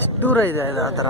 ಎಷ್ಟು ದೂರ ಇದೆ ಇದು ಆ ಥರ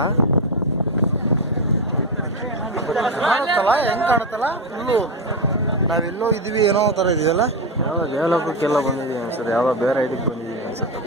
ಕಾಣುತ್ತಲ್ಲ, ಹೆಂಗೆ ಕಾಣುತ್ತಲ್ಲ ಫುಲ್ಲು ನಾವೆಲ್ಲೋ ಇದೀವಿ ಏನೋ ಥರ ಇದೆಯಲ್ಲ. ಯಾವ ದೇವಲೋಕಕ್ಕೆಲ್ಲ ಬಂದಿದ್ದೀವಿ ಅನ್ಸುತ್ತೆ, ಯಾವ ಬೇರೆ ಇದಕ್ಕೆ ಬಂದಿದ್ದೀವಿ ಅನ್ಸುತ್ತೆ.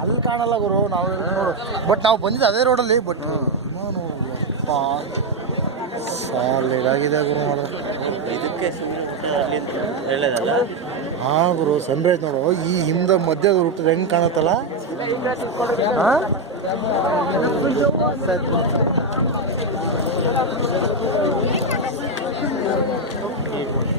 ಅಲ್ಲಿ ಕಾಣಲ್ಲ ಗುರು, ನಾವು ನೋಡು ಬಟ್ ನಾವು ಬಂದಿದ್ದು ಅದೇ ರೋಡಲ್ಲಿ. ಬಟ್ ನಾನು ಸಾಲಿಗಾಗಿದೆ ಗುರು ನೋಡಿದ್ರೆ. ಇದಕ್ಕೆ ಹೇಳೋದಲ್ಲ. ಹಾಂ ಗುರು, ಸನ್ರೈಸ್ ನೋಡು ಈ ಹಿಂದೆ ಮಧ್ಯದ ರೂಟ್ ಹೆಂಗೆ ಕಾಣುತ್ತಲ್ಲ. ಹಾಂ